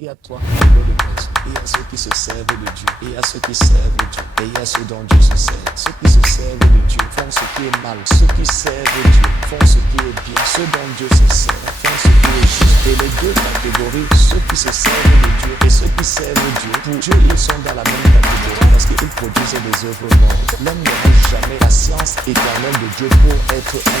Il y a trois niveaux de personnes. Il y a ceux qui se servent de Dieu. Il y a ceux qui servent Dieu. Et il y a ceux dont Dieu se sert. Ceux qui se servent de Dieu font ce qui est mal. Ceux qui servent Dieu font ce qui est bien. Ceux dont Dieu se sert font ce qui est juste. Et les deux catégories, ceux qui se servent de Dieu et ceux qui servent Dieu, pour Dieu, ils sont dans la même catégorie parce qu'ils produisent des œuvres mortes. L'homme n'aura jamais la science éternelle de Dieu pour être un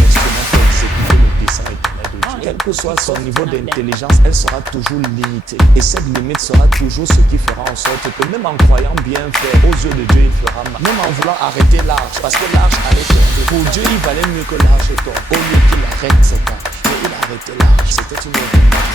instrument pour exécuter le dessein éternel de Dieu. Quel que soit son niveau d'intelligence, elle sera toujours limitée. Et cette limite sera toujours ce qui fera en sorte que même en croyant bien faire, aux yeux de Dieu, il fera mal. Même en voulant arrêter l'arche, parce que l'arche allait tomber. Pour Dieu, il valait mieux que l'arche tombe, au lieu qu'il arrête cette arche. Mais il a arrêté l'arche, c'était une œuvre.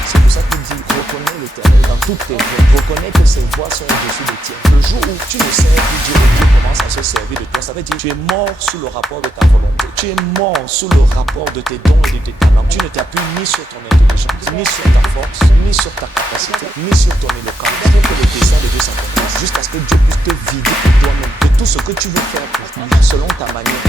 C'est pour ça qu'il dit, reconnais l'Éternel dans toutes tes voies. Reconnais que ses voies sont au-dessus de tiennes. Le jour où tu ne sers plus Dieu et Dieu commence à se servir de toi, ça veut dire que tu es mort sous le rapport de ta volonté. Tu es mort sous le rapport de tes dons et de tes talents. Tu ne t'appuies ni sur ton intelligence, ni sur ta force, ni sur ta capacité, ni sur ton éloquence. Pour que le dessein de Dieu s'accomplisse, jusqu'à ce que Dieu puisse te vider de toi-même, de tout ce que tu veux faire pour lui, selon ta manière,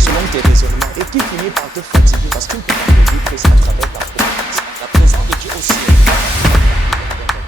selon tes raisonnements, et qui finit par te fatiguer parce qu'il ne peut pas produire que ça à travers ta présence. La présence de Dieu au ciel,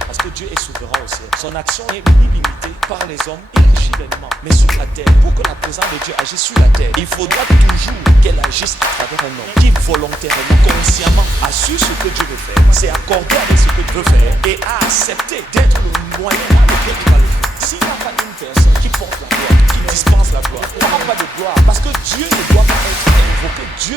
parce que Dieu est souverain au ciel. Son action est illimitée par les hommes, il agit vainement. Mais sur la terre, pour que la présence de Dieu agisse sur la terre, il faudra toujours qu'elle agisse à travers un homme qui volontairement, consciemment assure ce que Dieu veut faire. C'est accordé avec ce que Dieu veut faire et a accepté d'être le moyen dans lequel il va le faire. S'il n'y a pas une personne qui porte la gloire, qui dispense la gloire, il n'y aura pas de gloire. Parce que Dieu ne doit pas être invoqué, Dieu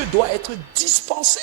doit être dispensé.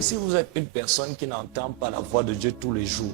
Si vous êtes une personne qui n'entend pas la voix de Dieu tous les jours,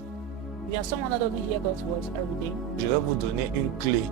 je vais vous donner une clé.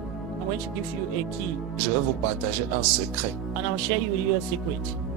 Je vais vous partager un secret.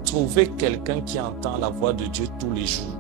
Trouvez quelqu'un qui entend la voix de Dieu tous les jours.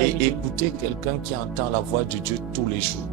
Et écoutez quelqu'un qui entend la voix de Dieu tous les jours.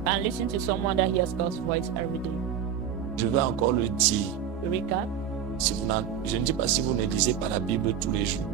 Je vais encore le dire. Je ne dis pas si vous ne lisez pas la Bible tous les jours.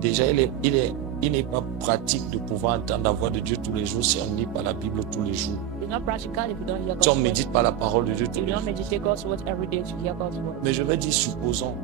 Déjà, il n'est pas pratique de pouvoir entendre la voix de Dieu tous les jours si on ne lit pas la Bible tous les jours. Si on ne médite pas la parole de Dieu tous les jours. Mais je vais dire, supposons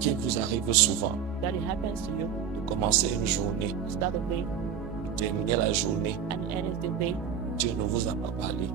qu'il vous arrive souvent de commencer une journée, de terminer la journée. Dieu ne vous a pas parlé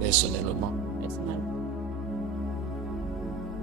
personnellement.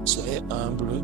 Soyez humble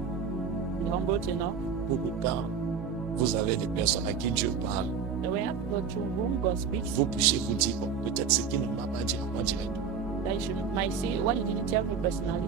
pour que quand vous avez des personnes à qui Dieu parle, vous puissiez vous dire, bon, peut-être ce qu'il ne m'a pas dit à moi directement.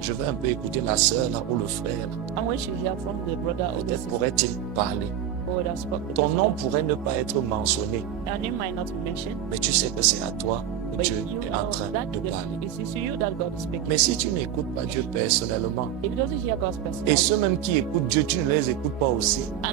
Je vais un peu écouter la sœur là ou le frère. Peut-être pourrait-il parler. Ton nom pourrait ne pas être mentionné, mais tu sais que c'est à toi que Dieu est en train de parler. Mais si tu n'écoutes pas Dieu personnellement, et ceux même qui écoutent Dieu, tu ne les écoutes pas aussi, à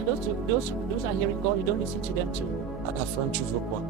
la fin, tu veux quoi?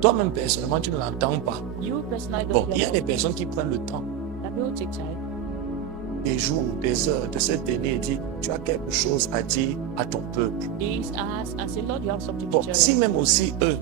Toi-même personnellement, tu ne l'entends pas. Bon, il y a des personnes qui prennent le temps, des jours, des heures, de se tenir et dire, tu as quelque chose à dire à ton peuple. Bon, si même aussi eux,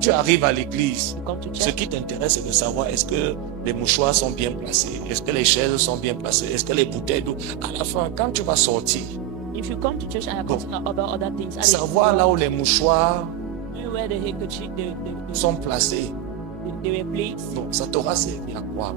tu arrives à l'église, ce qui t'intéresse, c'est de savoir est-ce que les mouchoirs sont bien placés, est-ce que les chaises sont bien placées, est-ce que les bouteilles d'eau. À la fin, quand tu vas sortir, savoir là où les mouchoirs sont placés, donc ça t'aura servi à quoi?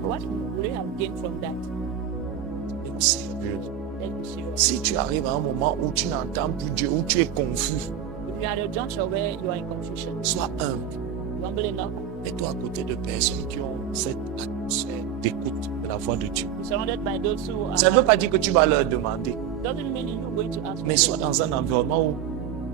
Sérieux. Si tu arrives à un moment où tu n'entends plus Dieu, où tu es confus, sois humble. Mets-toi à côté de personnes qui ont cette atmosphère d'écoute de la voix de Dieu. Ça ne veut pas dire que tu vas leur demander, mais sois dans un environnement où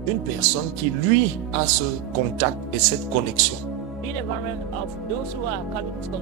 une personne qui, lui, a ce contact et cette connexion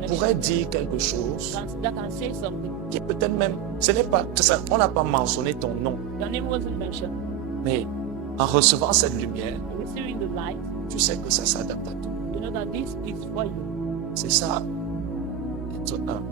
pourrait dire quelque chose qui peut-être même, ce n'est pas, on n'a pas mentionné ton nom, mais en recevant cette lumière, tu sais que ça s'adapte à toi. C'est ça, être humble.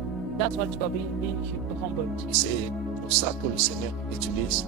C'est pour ça que le Seigneur utilise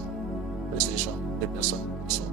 les gens, les personnes qui sont.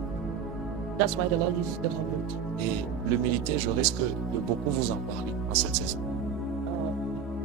Et l'humilité, je risque de beaucoup vous en parler en cette saison.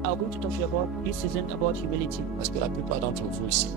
I'm going to talk to you about this season about humility. Parce que la plupart d'entre vous ici,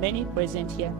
Many present here,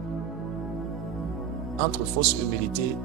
entre fausse humilité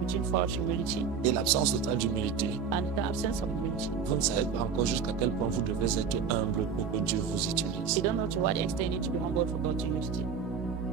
between false humility et l'absence totale d'humilité, and the absence of humility, vous ne savez pas encore jusqu'à quel point vous devez être humble pour que Dieu vous utilise. you don't know to what extent you need to be humble for God to use you.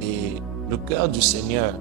Et le cœur du Seigneur,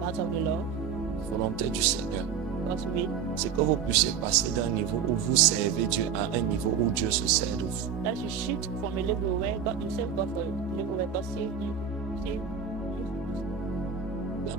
Part of the Lord, la volonté du Seigneur, God's will, c'est que vous puissiez passer d'un niveau où vous servez Dieu à un niveau où Dieu se sert de vous. that you shift from a level where God, you save God for a level where God save you,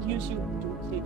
use you to save.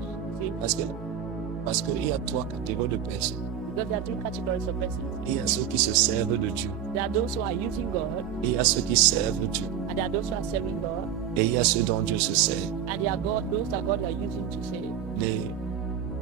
Parce qu'il y a trois catégories de personnes. Because there are three categories of persons. Il y a ceux qui se servent de Dieu, There are those who are using God, et il y a ceux qui servent Dieu, and there are those who are serving God, et il y a ceux dont Dieu se sert. and there are those that God are using to save.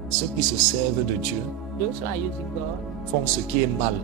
Ceux qui se servent de Dieu Those who are using God font ce qui est mal.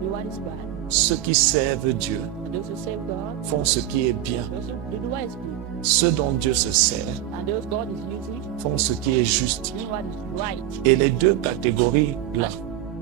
will do what is bad, Ceux qui servent Dieu and those who save God, font ce qui est bien. those who do what is good, Ceux dont Dieu se sert and those God is using font ce qui est juste. do what is right. Et les deux catégories-là,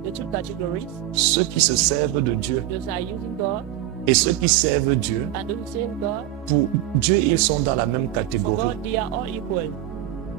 The two categories, ceux qui se servent de Dieu those who are using God et ceux qui servent Dieu, and those who save God, pour Dieu, ils sont dans la même for catégorie. God they are all equal,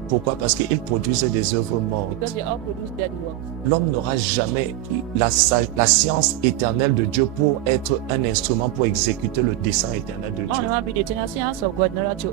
Pourquoi? Parce qu'ils produisent des œuvres mortes. because they all produce dead works. L'homme n'aura jamais la science éternelle de Dieu pour être un instrument pour exécuter le dessein éternel de Man Dieu. will not be the eternal science of God in order to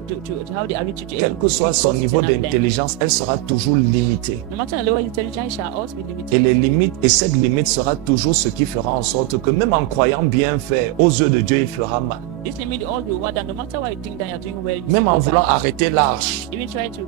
have the ability to Quel que soit son execute niveau God's eternal plan. d'intelligence, elle sera toujours limitée. No matter the level of intelligence, it shall also be Et limited. les limites, et cette limite sera toujours ce qui fera en sorte que même en croyant bien faire, aux yeux de Dieu, il fera mal. This limit all the what, and no matter what you think that you're doing well, you Même en still voulant bad. arrêter l'arche, Even try to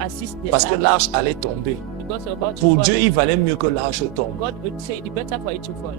assist the parce que l'arche allait tomber. because you're about to Pour fall. Dieu, il valait mieux que l'arche tombe, God would say the better for it to fall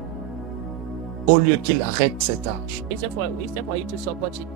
au lieu qu'il arrête cette arche. instead for you to support it.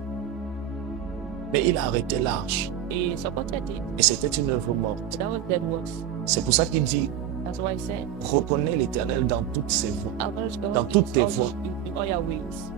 Mais il a arrêté l'arche, He supported it. et c'était une œuvre morte. That was dead works. C'est pour ça qu'il dit, That's why he said, reconnais l'Éternel dans toutes ses voies. acknowledge God Dans toutes tes all- voies. in all your ways.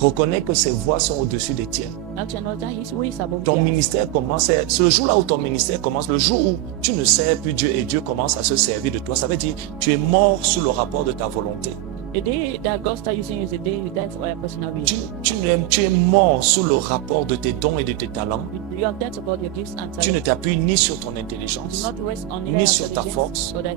Reconnais que ses voies sont au-dessus des tiennes. Now to know that his ways above Ton theirs. ministère commence, c'est le jour-là où ton ministère commence, le jour où tu ne sers plus Dieu et Dieu commence à se servir de toi. Ça veut dire tu es mort sous le rapport de ta volonté. The day that God starts using you is the day you die for your personal will. Tu es mort sous le rapport de tes dons et de tes talents. You have death about your gifts and Tu ne talents. t'appuies ni sur ton Do intelligence, not rest on ni your sur ta intelligence force, or thy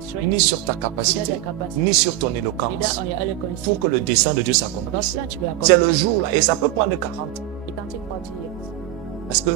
strength, ni sur ta capacité, ni sur ton éloquence, neither on your eloquence. pour que le dessein de Dieu God's s'accomplisse. plan to be C'est accomplished. le jour-là, et ça peut prendre 40. It can take 40 years. Parce que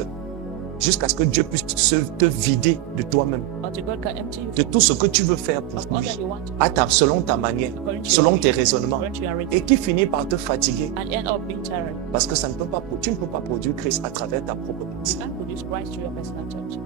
jusqu'à ce que Dieu puisse te vider de toi-même, Until God can empty you de tout ce que tu veux faire pour of all lui, that you want to selon ta manière, according to selon your tes will, raisonnements, according to your et reason, qui finit par te fatiguer, and end up being tired. parce que ça ne peut pas, tu ne peux pas produire Christ à travers ta propre You pensée. can't produce Christ through your personal church.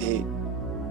Et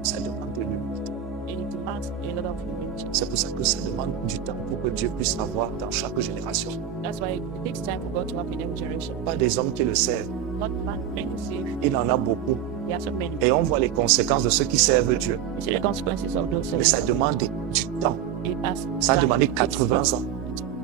ça demande de l'humilité. And it demands a lot of humility. C'est pour ça que ça demande du temps pour que Dieu puisse avoir dans chaque génération, That's why it takes time for God to have in every generation. pas des hommes qui le servent. Not man, many save. Il en a beaucoup. There are so many. Et on voit les conséquences de ceux qui servent Dieu. You see the consequences of those. Mais ça demande du temps. It has Ça a time. demandé It's 80 ans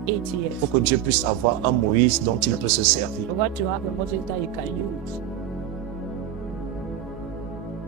80 years. pour que Dieu puisse avoir un Moïse dont il peut se servir. For God to have a Moses that you can use.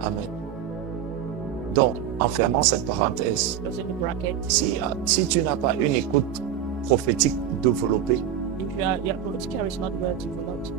Amen. Donc, en fermant cette parenthèse, Closing the bracket. si tu n'as pas une écoute prophétique développée, If your prophetic care is not well developed,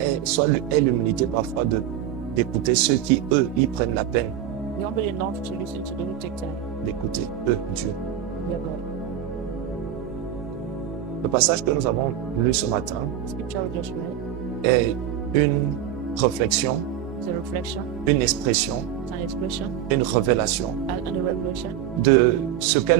aie l'humilité parfois d'écouter ceux qui, eux, ils prennent la peine be humble enough to listen to those who take time d'écouter, eux, Dieu. to hear God. Le passage que nous avons lu ce matin The scripture we just read est une réflexion, is a reflection, une expression, it's an expression, une révélation and a revelation de ce qu'est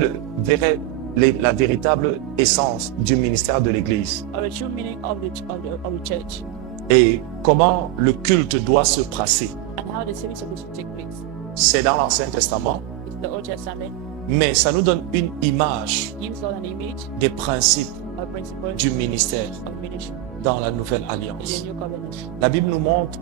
la véritable essence du ministère de l'Église of the true meaning of the church et comment le culte doit se passer. and how the service is supposed to take place. C'est dans l'Ancien Testament, It's the Old Testament, mais ça nous donne une image gives us an image des principes of principles du ministère of ministry dans la Nouvelle in Alliance. the New Covenant. La Bible nous montre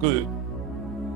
que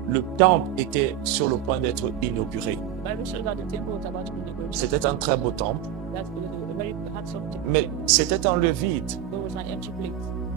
le temple était sur le point d'être inauguré. The Bible shows that the temple was about to be inaugurated. C'était un très beau temple, That's a very handsome temple. mais c'était un lieu vide. There was an empty place.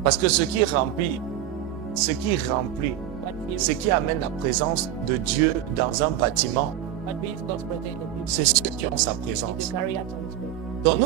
Parce que ce qui remplit, What feels, ce qui amène la présence de Dieu dans un bâtiment, what means God's presence in the people c'est ceux qui ont sa is présence. to carry out His will. Donc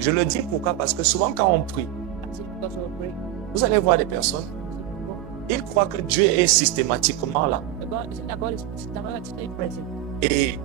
Je le dis pourquoi? Parce que souvent quand on prie, As if because we pray, vous allez voir des personnes, ils croient que Dieu est systématiquement là. God, you see that God is systematically present. Et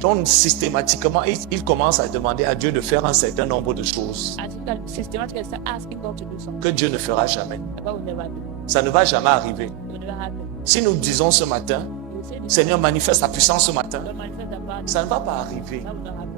donc systématiquement, ils commencent à demander à Dieu de faire un certain nombre de choses I think that systematically start asking God to do something que Dieu ne fera jamais. that God will never do. Ça ne va jamais arriver. It will never happen. Si nous disons ce matin, You will say this, Seigneur, manifeste ta puissance ce matin, God manifest that power. ça ne va pas arriver. That will not happen.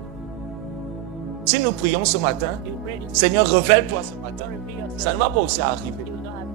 Si nous prions ce matin, You pray this, Seigneur, révèle-toi ce matin, don't repeat yourself. ça ne va pas aussi arriver. It will not happen.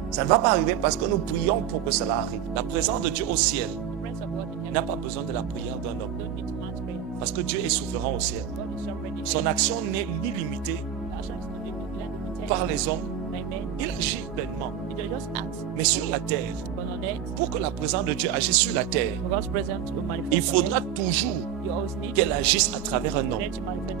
Ça ne va pas arriver parce que nous prions pour que cela arrive. La présence de Dieu au ciel The presence of God in heaven n'a pas besoin de la prière d'un homme. don't need to man's prayer. Parce que Dieu est souverain au ciel. God is sovereign in Son heaven. action n'est ni limitée The action is not limited par les hommes. by men. Il agit pleinement. It will just act. Mais sur la terre, But on earth, pour que la présence de Dieu agisse sur la terre, for God's presence to manifest il on faudra earth, toujours you always need qu'elle agisse à travers un homme them to manifest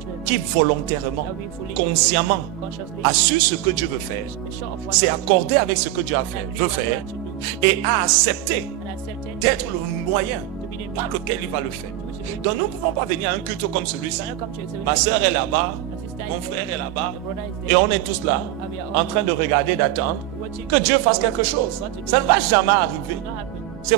through qui volontairement, that we fully, consciemment, consciously, assure ce que Dieu veut faire, be sure of what s'est God accordé avec ce que Dieu a will fait, do, veut what faire, God to do, et a accepté and accepted d'être le moyen to be the par means lequel il va le faire. to which you do. Donc nous ne pouvons pas venir à un culte comme celui-ci. Cannot come to yourself. Ma soeur est là-bas, Your sister mon is frère there, est là-bas, your brother is et there, on est tous là, and we are en all train de regarder, d'attendre watching que Dieu fasse quelque chose. Ça ne va jamais arriver. It will not happen. C'est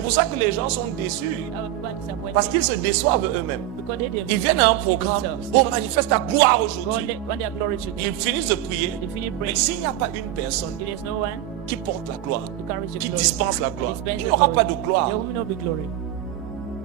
pour ça que les gens sont déçus, Our people are disappointed parce qu'ils se déçoivent eux-mêmes. because they Ils viennent à un programme, oh, manifeste ta gloire aujourd'hui. want their glory to Ils finissent de prier, They finish mais praying. s'il n'y a pas une personne If there's no one qui porte la gloire, who carries the qui glory, dispense la gloire, dispense il the n'y aura glory, pas de there gloire. will not be glory.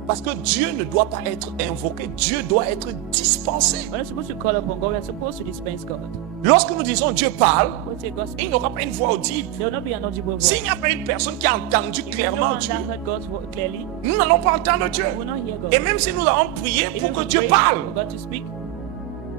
Parce que Dieu ne doit pas être invoqué, Dieu doit être dispensé. We're not supposed to call upon God, we're supposed to dispense God. Lorsque nous disons Dieu parle, When we say God, il n'y aura pas une voix audible. there will not be an audible voice. S'il n'y a pas une personne qui a entendu If no clairement one Dieu, that heard God's voice clearly, nous n'allons pas entendre Dieu. we will not hear God. Et même si nous avons prié Even pour que if we Dieu pray parle, for God to speak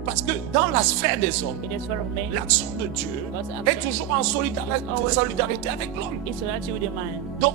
parce que dans la sphère des hommes, in the sphere of men, l'action de Dieu God's est action toujours en solidarité avec l'homme. is solidarity with the man. Donc,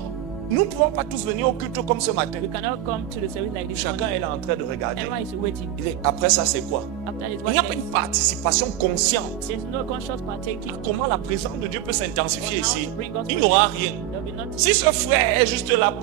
nous ne pouvons pas tous venir au culte comme ce matin. We cannot come to the service like this. Chacun morning. est là en train de regarder. Everyone is waiting. Après ça, c'est quoi? After this, Il what n'y a pas next? une participation consciente. There's no conscious à partaking. comment la présence de Dieu peut s'intensifier on how ici. to bring God's Il n'y aura rien. There will be nothing. Si ce frère est juste là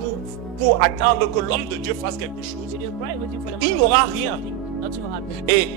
pour attendre que l'homme de Dieu fasse quelque chose, If you're praying, waiting for the il man n'y aura of God to do rien. something, nothing will happen. Et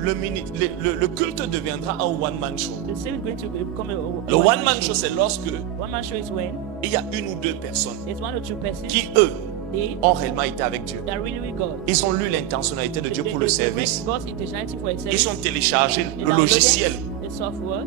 le culte deviendra un one-man show. The same is going to become a Le one-man show, c'est lorsque One man show is when il y a une ou deux personnes there's one or two persons qui, eux, they ont réellement été avec Dieu. that really with God. Ils ont lu l'intentionnalité de Dieu pour le service. God's intentionality for a Ils service. ont téléchargé They le downloaded logiciel the software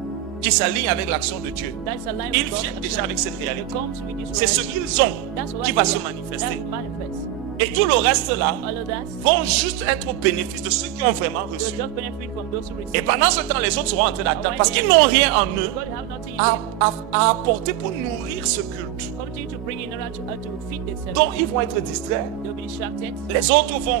qui s'aligne avec l'action de Dieu. that's aligned Ils with God's viennent déjà avec cette It réalité. comes with this C'est ce reality. qu'ils ont That's what qui va they se are. manifester. That manifests. Et tout le reste là All of that, vont juste être au bénéfice de ceux qui ont vraiment they'll reçu. just benefit from those who Et receive. pendant ce temps, les autres seront en train d'attendre parce qu'ils n'ont rien en eux God have nothing in à, them. à apporter pour nourrir ce culte. Continue to bring in order to feed themselves. Donc, ils vont être distraits. They'll be distracted. Les autres vont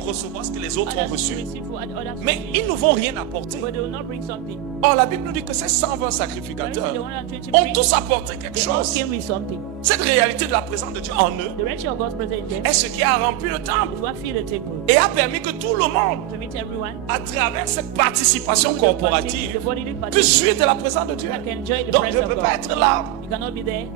recevoir ce que les autres ont Others will reçu. receive what others Mais receive. ils ne vont rien apporter. But they will not bring something. Or, la Bible nous dit que ces 120 But sacrificateurs the 120 ont bring, tous apporté quelque they all chose. came with something. Cette réalité de la présence de Dieu en eux The reality of God's presence in them est ce qui a rempli le temple is what filled the temple. et a permis que tout le monde, To meet everyone. à travers cette participation The corporative, bodily puisse participation. jouir de la présence de Dieu. That can enjoy the Donc, je ne presence peux of pas God. être là. You cannot be there.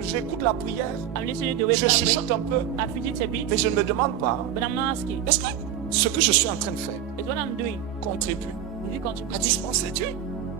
J'écoute la prière, I'm listening to the way je people are chuchote un peu, praying. I feel it a bit, mais je ne me demande pas, but I'm not asking. est-ce que ce que je suis en train de faire It's what I'm doing. contribue Is it à contributing dispenser Dieu?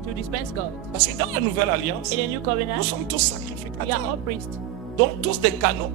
to dispense God? Parce que dans la nouvelle alliance, In the new nous covenant, sommes tous we are all sacrificateurs, priests. donc tous des canaux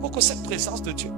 pour que cette présence de Dieu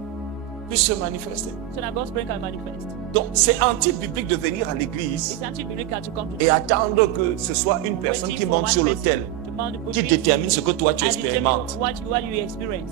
puisse se manifester. So that God's prayer can manifest. Donc c'est anti-biblique de venir à l'église It's anti-biblical to come to et attendre que ce soit une personne qui monte sur l'autel qui détermine ce que toi tu expérimentes. what you experience.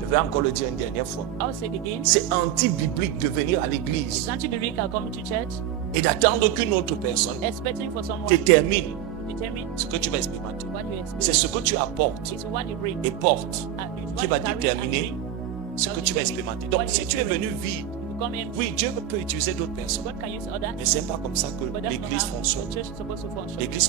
Je vais encore le dire une dernière fois. I'll say it again. C'est anti-biblique de venir à It's l'église anti-biblical coming to church, et d'attendre qu'une autre personne expecting for someone détermine to determine ce que tu vas expérimenter. what you C'est experience. ce que tu apportes It's what you bring. et portes It's qui what va you carry déterminer and ce que tu vas expérimenter. Donc si tu es venu vide, bring. You come in. oui, Dieu peut utiliser d'autres personnes, God can use others. mais c'est pas comme ça que But that's not l'église how fonctionne. the church is supposed to function. L'église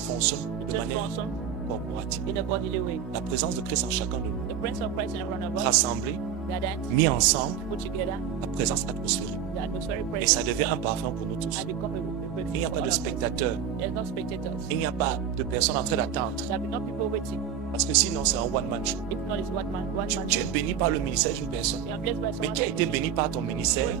fonctionne The de church manière functions corporative. in a bodily way. La présence de Christ en chacun de nous, The presence of Christ in every one of us, rassemblés, gathered, mis ensemble, put together, la présence atmosphérique. the atmospheric Et presence, ça devient un parfum pour nous tous. and become a Il n'y a pas de spectateurs, There's no spectators. il n'y a pas de personnes en train d'attendre. There will be no people waiting. Parce que sinon, c'est un one-man show. If not, it's one man. Tu es béni par le ministère d'une personne. You are blessed by Mais someone qui a été béni par ton who ministère is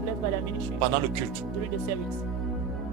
blessed by the ministry pendant le culte? during the service.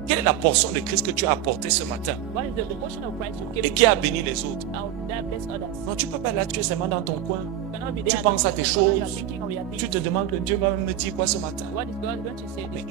Quelle est la portion de Christ que tu as apportée ce matin What is the portion of Christ you et gave qui a béni les autres? that bless others? Non, tu ne peux pas là, tu es seulement dans ton coin. You cannot be Tu there penses à tes you are choses. thinking of your things. Tu te demandes que Dieu va me dire quoi ce matin. What is God going to say this?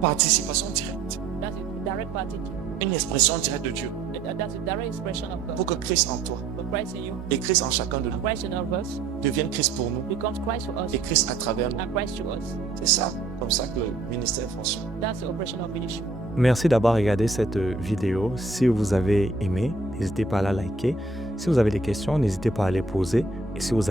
Participation directe. That's a direct party. Une expression directe de Dieu. That's a direct expression of God. Pour que Christ en toi For Christ in you, et Christ en chacun de and nous Christ in all of us, devienne Christ pour nous becomes Christ for us, et Christ à travers nous. and Christ to us. C'est ça, comme ça que le ministère fonctionne. That's the operation of ministry. Merci d'avoir regardé cette vidéo. Si vous avez aimé, n'hésitez pas à la liker. Si vous avez des questions, n'hésitez pas à les poser. Et si vous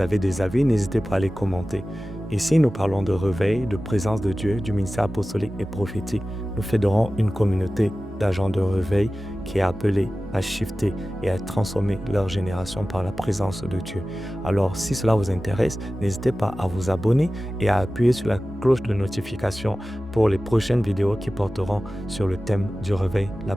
avez des avis, n'hésitez pas à les commenter. Ici, nous parlons de réveil, de présence de Dieu, du ministère apostolique et prophétique. Nous fédérons une communauté d'agents de réveil qui est appelée à shifter et à transformer leur génération par la présence de Dieu. Alors, si cela vous intéresse, n'hésitez pas à vous abonner et à appuyer sur la cloche de notification pour les prochaines vidéos qui porteront sur le thème du réveil, la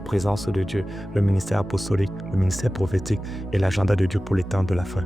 présence de Dieu, le ministère apostolique, le ministère prophétique et l'agenda de Dieu pour les temps de la fin.